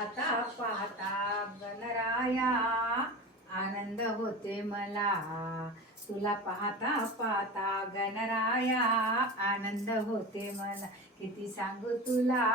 पाहता पाहता गणराया आनंद होते मला. तुला पाहता पाहता गणराया आनंद होते मला. किती सांगू तुला.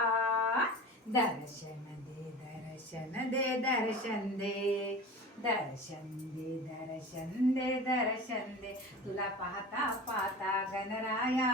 दर्शन दे दर्शन दे दर्शन दे दर्शन दे दर्शन दे दर्शन दे. तुला पाहता पाहता गणराया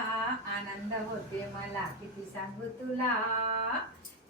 आनंद होते मला. किती सांगू तुला.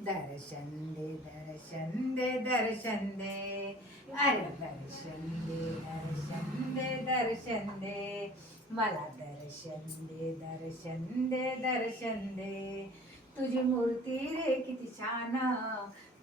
दर्शन दे दर्शन दे दर्शन दे. अरे दर्शन दे दर्शन दे दर्शन दे. मला दर्शन दे दर्शन दे दर्शन दे. तुझी मूर्ती रे किती छान.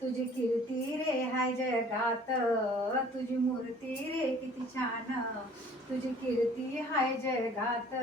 तुझी कीर्ती रे हाय जगात. तुझी मूर्ती रे किती छान. तुझी कीर्ती हाय जगात.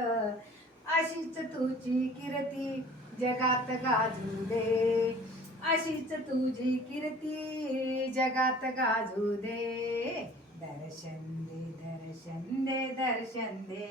अशीच तुझी कीर्ती जगात गाजू दे. अशीच तुझी कीर्ती जगात गाजू दे. दर्शन दे दर्शन दे दर्शन दे.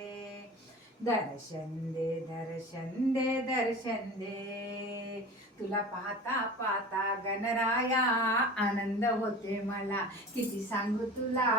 दर्शन दे दर्शन दे दर्शन दे. तुला पाहता पाहता गणराया आनंद होते मला. किती सांगू तुला.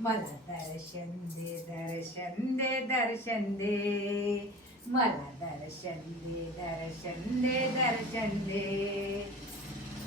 मला दर्शन दे दर्शन दे दर्शन दे. मला दर्शन दे दर्शन दे दर्शन दे.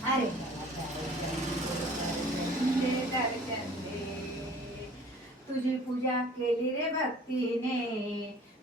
अरे मला दर्शन दे दर्शन दे. तुझी पूजा केली रे भक्तीने.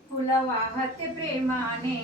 फुलं वाहते प्रेमाने.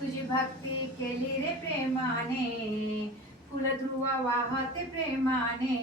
तुझी भक्ती केली रे प्रेमाने. फुलं ध्रुवा वाहते प्रेमाने.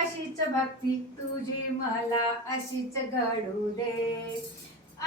अशीच भक्ती तुझी मला अशीच घडू दे.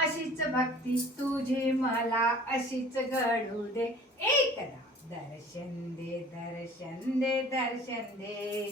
अशीच भक्ती तुझी मला अशीच घडू दे. एकदा दर्शन दे दर्शन दे दर्शन दे.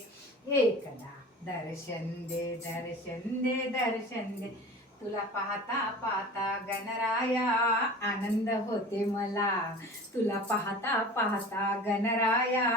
एकदा दर्शन दे दर्शन दे दर्शन दे. तुला पाहता पाहता गणराया आनंद होते मला. तुला पाहता पाहता गणराया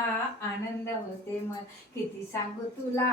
आनंद होते मला. किती सांगू तुला.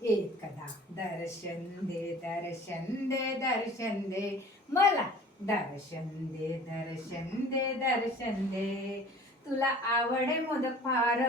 एकदा दर्शन दे दर्शन दे दर्शन दे. मला दर्शन दे दर्शन दे दर्शन दे. तुला आवडे मोदक फार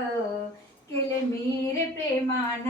केले मी रे प्रेमान.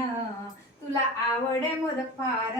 तुला आवडे मोदक फार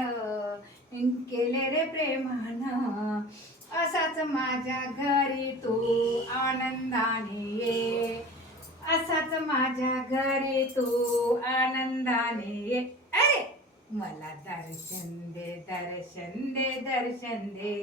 केले रे प्रेमान. असाच माझ्या घरी तू आनंदाने ये. असाच माझ्या घरी तू आनंदाने ये. अरे मला दर्शन दे दर्शन दे दर्शन दे.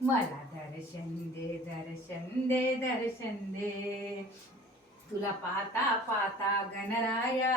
मला दर्शन दे दर्शन दे दर्शन दे. तुला पाहता पाहता गणराया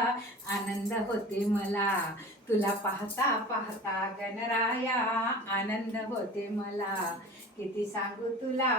आनंद होते मला. तुला पाहता पाहता गणराया आनंद होते मला. किती सांगू तुला.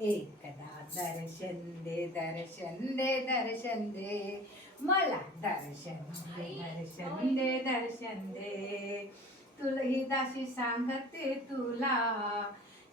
एकदा दर्शन दे दर्शन दे दर्शन दे. मला दर्शन दे दर्शन दे दर्शन दे. तुला ही दासी सांगते तुला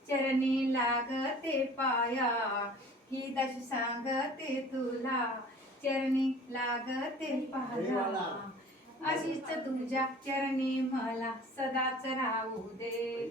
चरणी लागते पाया. ही दासी सांगते तुला चरणी लागते पाया. अशीच तुझ्या चरणी मला सदाच राहू दे.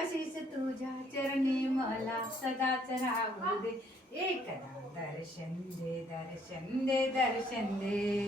अशीच तुझ्या चरणी मला सदाच राहू दे. एकदा दर्शन दे दर्शन दे दर्शन दे.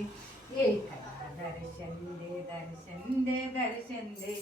एकदा दर्शन दे दर्शन दे दर्शन दे.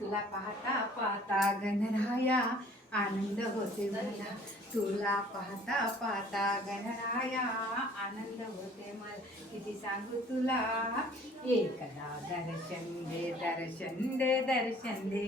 तुला पाहता पाहता गणराया आनंद होते मला. तुला पाहता पाहता गणराया आनंद होते मला. किती सांगू तुला. एकदा दर्शन दे दर्शन दे दर्शन दे.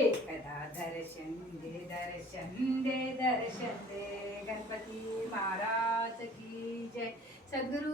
एकदा दर्शन दे दर्शन दे दर्शन दे. गणपती महाराज की जय. सद्गुरु